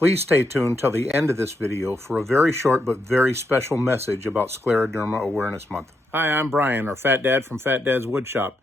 Please stay tuned till the end of this video for a very short but very special message about Scleroderma Awareness Month. Hi, I'm Brian, or Fat Dad from Fat Dad's Woodshop.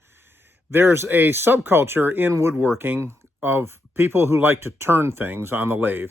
There's a subculture in woodworking of people who like to turn things on the lathe,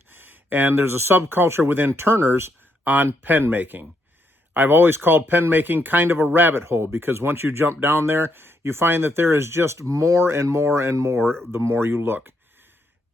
and there's a subculture within turners on pen making. I've always called pen making kind of a rabbit hole because once you jump down there, you find that there is just more and more and more the more you look.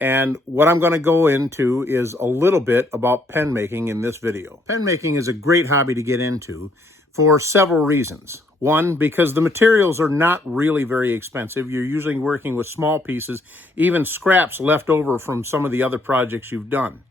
And what I'm going to go into is a little bit about pen making in this video. Pen making is a great hobby to get into for several reasons. One, because the materials are not really very expensive. You're usually working with small pieces, even scraps left over from some of the other projects you've done.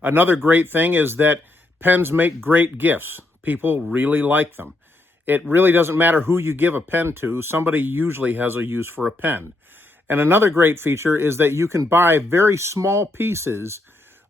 Another great thing is that pens make great gifts. People really like them. It really doesn't matter who you give a pen to. Somebody usually has a use for a pen. And another great feature is that you can buy very small pieces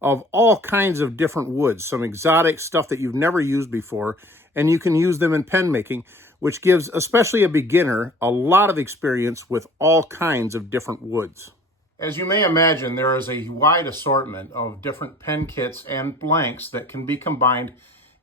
of all kinds of different woods, some exotic stuff that you've never used before, and you can use them in pen making, which gives especially a beginner a lot of experience with all kinds of different woods. As you may imagine, there is a wide assortment of different pen kits and blanks that can be combined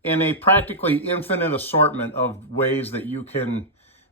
in a practically infinite assortment of ways that you can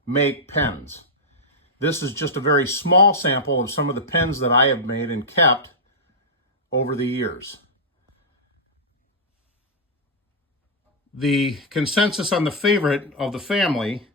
make pens. This is just a very small sample of some of the pens that I have made and kept over the years. The consensus on the favorite of the family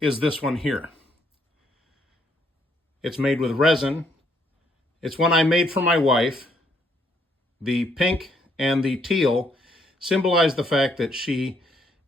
is this one here. It's made with resin. It's one I made for my wife. The pink and the teal symbolize the fact that she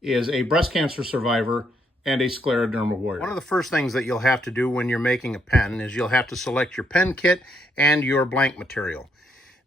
is a breast cancer survivor and a scleroderma warrior. One of the first things that you'll have to do when you're making a pen is you'll have to select your pen kit and your blank material.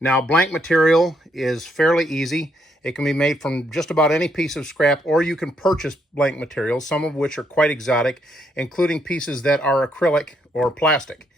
Now, blank material is fairly easy. It can be made from just about any piece of scrap, or you can purchase blank material, some of which are quite exotic, including pieces that are acrylic or plastic.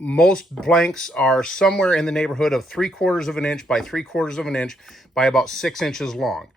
Most blanks are somewhere in the neighborhood of 3/4 of an inch by 3/4 of an inch by about 6 inches long.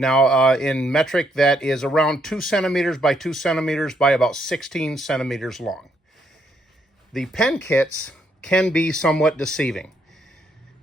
Now, in metric, that is around 2 centimeters by 2 centimeters by about 16 centimeters long. The pen kits can be somewhat deceiving.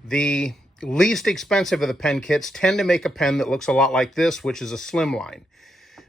The least expensive of the pen kits tend to make a pen that looks a lot like this, which is a slimline.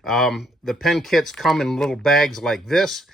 The pen kits come in little bags like this.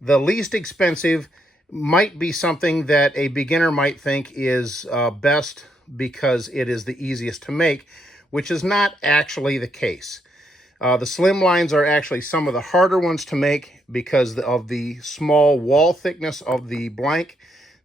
The least expensive might be something that a beginner might think is best because it is the easiest to make, which is not actually the case. The slim lines are actually some of the harder ones to make because of the small wall thickness of the blank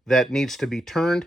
that needs to be turned,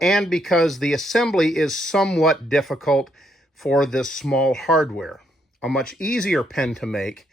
and because the assembly is somewhat difficult for this small hardware. A much easier pen to make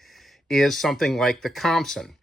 is something like the Compson.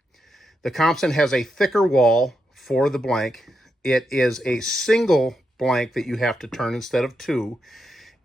The Compson has a thicker wall for the blank. It is a single blank that you have to turn instead of two.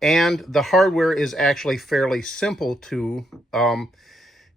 And the hardware is actually fairly simple to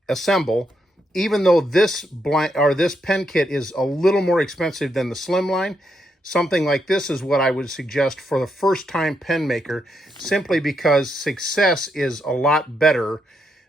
assemble, even though this pen kit is a little more expensive than the slimline. Something like this is what I would suggest for the first-time pen maker, simply because success is a lot better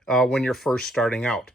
when you're first starting out.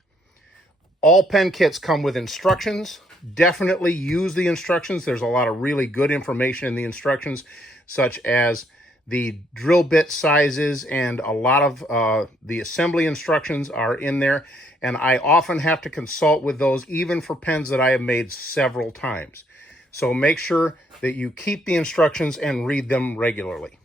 All pen kits come with instructions. Definitely use the instructions. There's a lot of really good information in the instructions, such as the drill bit sizes, and a lot of the assembly instructions are in there. And I often have to consult with those, even for pens that I have made several times. So make sure that you keep the instructions and read them regularly.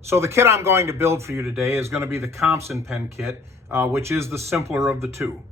So the kit I'm going to build for you today is going to be the Compson pen kit, which is the simpler of the two.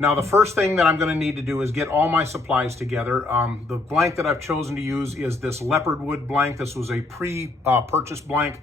Now, the first thing that I'm going to need to do is get all my supplies together. The blank that I've chosen to use is this leopard wood blank. This was a pre-purchase blank.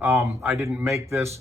I didn't make this,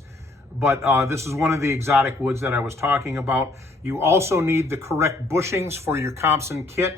but this is one of the exotic woods that I was talking about. You also need the correct bushings for your Compson kit.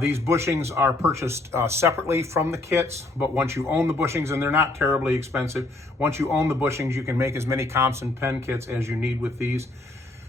These bushings are purchased separately from the kits, but once you own the bushings, and they're not terribly expensive, once you own the bushings, you can make as many Compson pen kits as you need with these.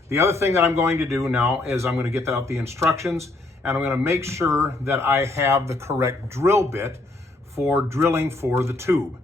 The other thing that I'm going to do now is I'm going to get out the instructions, and I'm going to make sure that I have the correct drill bit for drilling for the tube.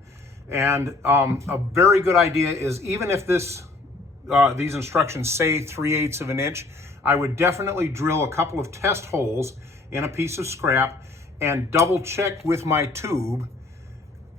And a very good idea is, even if these instructions say 3/8 of an inch, I would definitely drill a couple of test holes in a piece of scrap and double check with my tube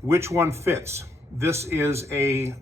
which one fits. This is a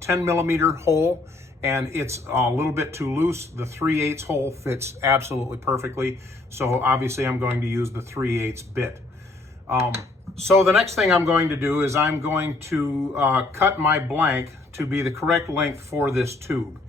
10 millimeter hole, and it's a little bit too loose. The 3/8 hole fits absolutely perfectly. So obviously I'm going to use the 3/8 bit. So the next thing I'm going to do is I'm going to cut my blank to be the correct length for this tube.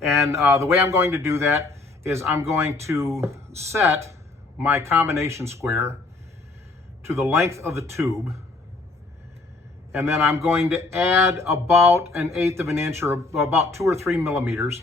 And the way I'm going to do that is I'm going to set my combination square to the length of the tube. And then I'm going to add about 1/8 of an inch, or about 2 or 3 millimeters,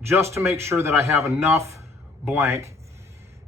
just to make sure that I have enough blank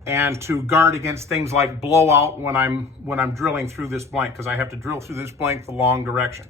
and to guard against things like blowout when I'm drilling through this blank, because I have to drill through this blank the long direction.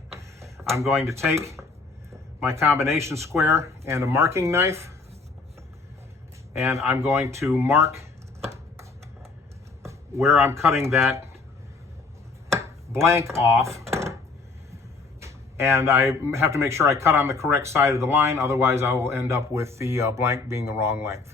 I'm going to take my combination square and a marking knife, and I'm going to mark where I'm cutting that blank off. And I have to make sure I cut on the correct side of the line, otherwise I will end up with the blank being the wrong length.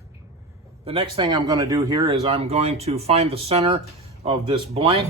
The next thing I'm going to do here is I'm going to find the center of this blank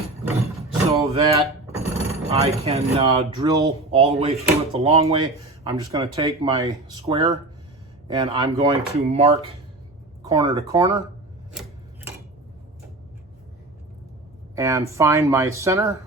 so that I can drill all the way through it the long way. I'm just going to take my square and I'm going to mark corner to corner and find my center,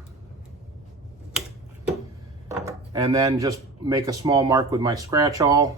and then just make a small mark with my scratch awl,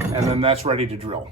and then that's ready to drill.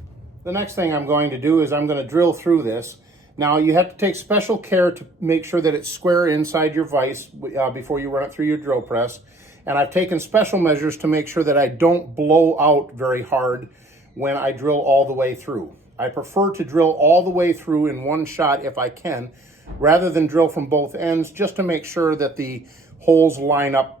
The next thing I'm going to do is I'm going to drill through this. Now you have to take special care to make sure that it's square inside your vise before you run it through your drill press. And I've taken special measures to make sure that I don't blow out very hard when I drill all the way through. I prefer to drill all the way through in one shot if I can, rather than drill from both ends, just to make sure that the holes line up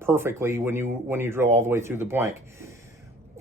perfectly when you drill all the way through the blank.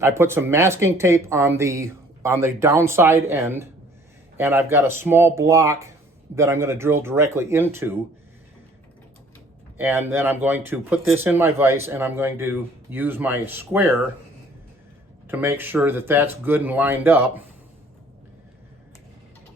I put some masking tape on the downside end, and I've got a small block that I'm going to drill directly into, and then I'm going to put this in my vise, and I'm going to use my square to make sure that that's good and lined up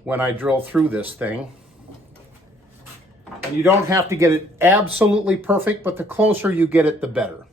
when I drill through this thing. And you don't have to get it absolutely perfect, but the closer you get it, the better.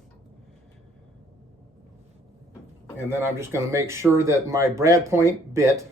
And then I'm just going to make sure that my brad point bit,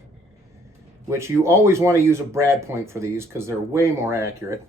which you always want to use a brad point for these because they're way more accurate.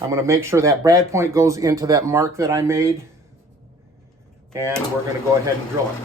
I'm going to make sure that brad point goes into that mark that I made, and we're going to go ahead and drill it.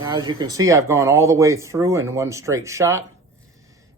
Now, as you can see, I've gone all the way through in one straight shot,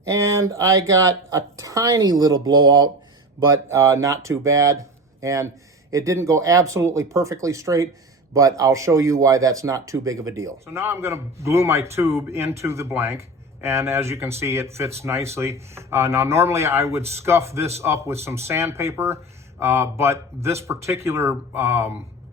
and I got a tiny little blowout, but not too bad. And it didn't go absolutely perfectly straight, but I'll show you why that's not too big of a deal. So now I'm going to glue my tube into the blank, and as you can see, it fits nicely. Now, normally I would scuff this up with some sandpaper, but this particular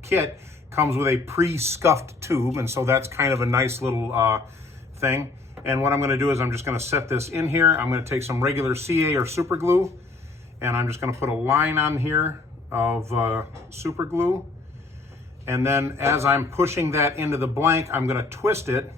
kit comes with a pre-scuffed tube, and so that's kind of a nice little thing. And what I'm going to do is I'm just going to set this in here. I'm going to take some regular CA or super glue, and I'm just going to put a line on here of super glue. And then as I'm pushing that into the blank, I'm going to twist it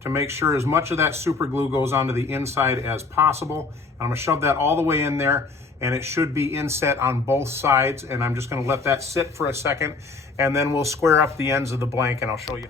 to make sure as much of that super glue goes onto the inside as possible. And I'm going to shove that all the way in there, and it should be inset on both sides. And I'm just going to let that sit for a second, and then we'll square up the ends of the blank, and I'll show you.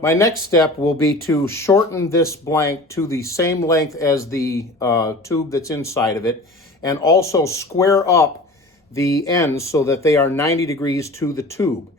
My next step will be to shorten this blank to the same length as the tube that's inside of it, and also square up the ends so that they are 90 degrees to the tube.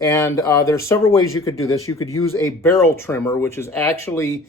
And there's several ways you could do this. You could use a barrel trimmer, which is actually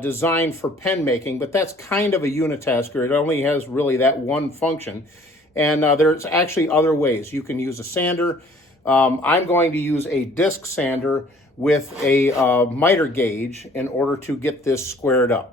designed for pen making, but that's kind of a unitasker. It only has really that one function. And there's actually other ways. You can use a sander. I'm going to use a disc sander with a miter gauge in order to get this squared up.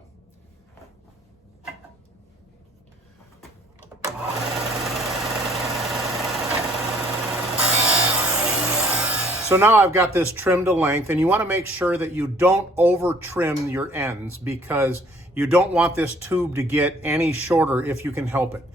So now I've got this trimmed to length, and you want to make sure that you don't over trim your ends, because you don't want this tube to get any shorter if you can help it.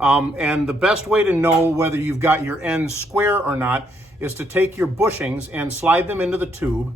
And the best way to know whether you've got your ends square or not is to take your bushings and slide them into the tube,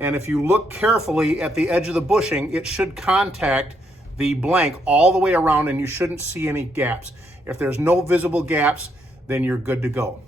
And if you look carefully at the edge of the bushing, it should contact the blank all the way around, and you shouldn't see any gaps. If there's no visible gaps, then you're good to go.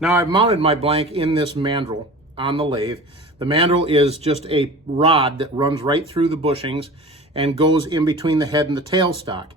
Now I've mounted my blank in this mandrel on the lathe. The mandrel is just a rod that runs right through the bushings and goes in between the head and the tailstock.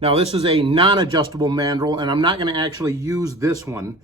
Now this is a non-adjustable mandrel, and I'm not going to actually use this one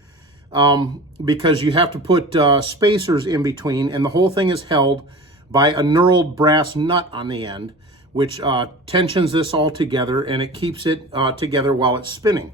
because you have to put spacers in between, and the whole thing is held by a knurled brass nut on the end, which tensions this all together, and it keeps it together while it's spinning.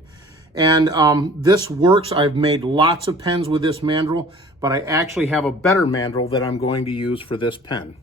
And this works. I've made lots of pens with this mandrel, but I actually have a better mandrel that I'm going to use for this pen.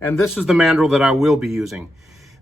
And this is the mandrel that I will be using.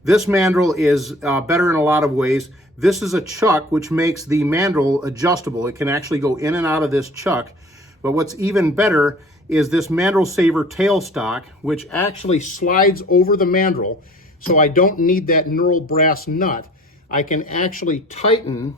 This mandrel is better in a lot of ways. This is a chuck, which makes the mandrel adjustable. It can actually go in and out of this chuck. But what's even better is this Mandrel Saver tailstock, which actually slides over the mandrel, so I don't need that knurled brass nut. I can actually tighten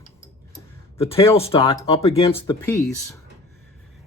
the tailstock up against the piece,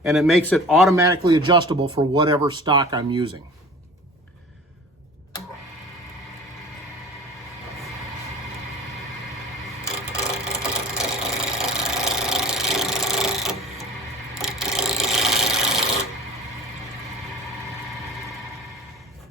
and it makes it automatically adjustable for whatever stock I'm using.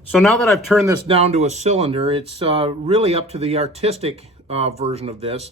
So now that I've turned this down to a cylinder, it's really up to the artistic version of this.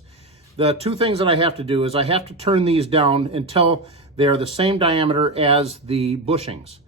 The two things that I have to do is I have to turn these down until they're the same diameter as the bushings.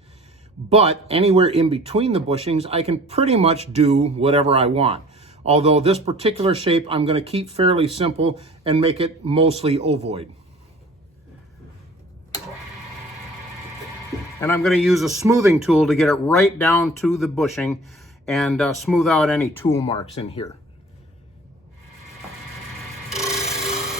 But anywhere in between the bushings, I can pretty much do whatever I want. Although this particular shape, I'm going to keep fairly simple and make it mostly ovoid. And I'm going to use a smoothing tool to get it right down to the bushing and smooth out any tool marks in here.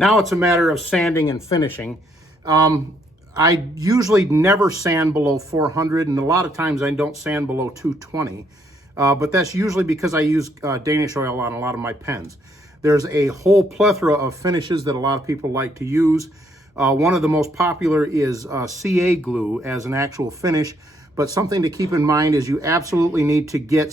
Now it's a matter of sanding and finishing. I usually never sand below 400, and a lot of times I don't sand below 220, but that's usually because I use Danish oil on a lot of my pens. There's a whole plethora of finishes that a lot of people like to use. One of the most popular is CA glue as an actual finish, but something to keep in mind is you absolutely need to get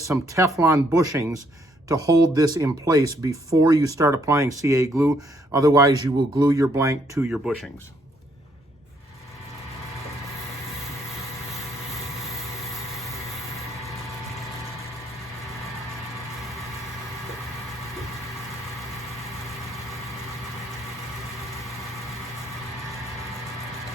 some Teflon bushings to hold this in place before you start applying CA glue. Otherwise, you will glue your blank to your bushings.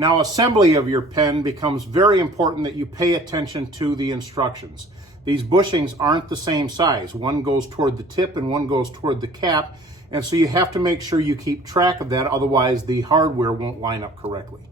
Now, assembly of your pen becomes very important that you pay attention to the instructions. These bushings aren't the same size. One goes toward the tip and one goes toward the cap, and so you have to make sure you keep track of that, otherwise the hardware won't line up correctly.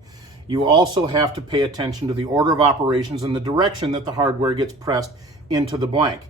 You also have to pay attention to the order of operations and the direction that the hardware gets pressed into the blank.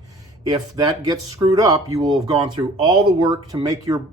If that gets screwed up, you will have gone through all the work to make your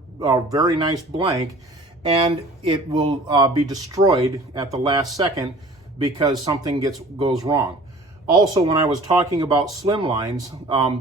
very nice blank, and it will be destroyed at the last second because something goes wrong. Also, when I was talking about slim lines,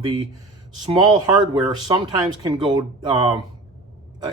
the small hardware sometimes can go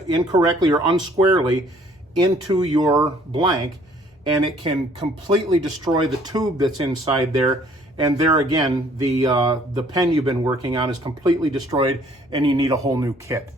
incorrectly or unsquarely into your blank, and it can completely destroy the tube that's inside there. And there again, the pen you've been working on is completely destroyed, and you need a whole new kit.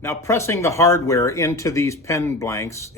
Now, pressing the hardware into these pen blanks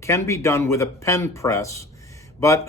can be done with a pen press, but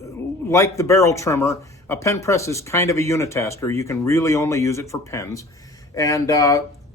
like the barrel trimmer, a pen press is kind of a unitasker. You can really only use it for pens. And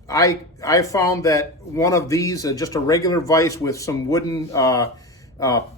I found that one of these, just a regular vise with some wooden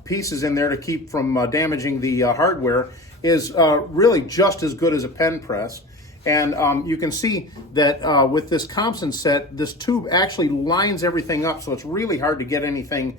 pieces in there to keep from damaging the hardware, is really just as good as a pen press. And you can see that with this Compson set, this tube actually lines everything up, so it's really hard to get anything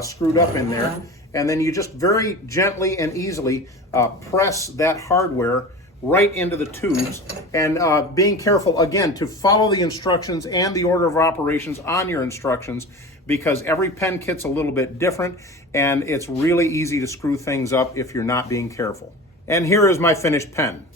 screwed up in there. And then you just very gently and easily press that hardware right into the tubes, and being careful again to follow the instructions and the order of operations on your instructions, because every pen kit's a little bit different and it's really easy to screw things up if you're not being careful. And here is my finished pen.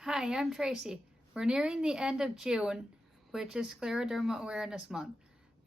Hi, I'm Tracy. We're nearing the end of June, which is Scleroderma Awareness Month.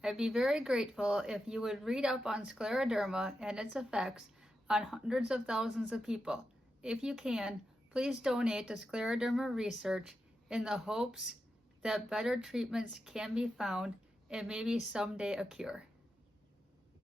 I'd be very grateful if you would read up on scleroderma and its effects on hundreds of thousands of people. If you can, please donate to scleroderma research in the hopes that better treatments can be found and maybe someday a cure.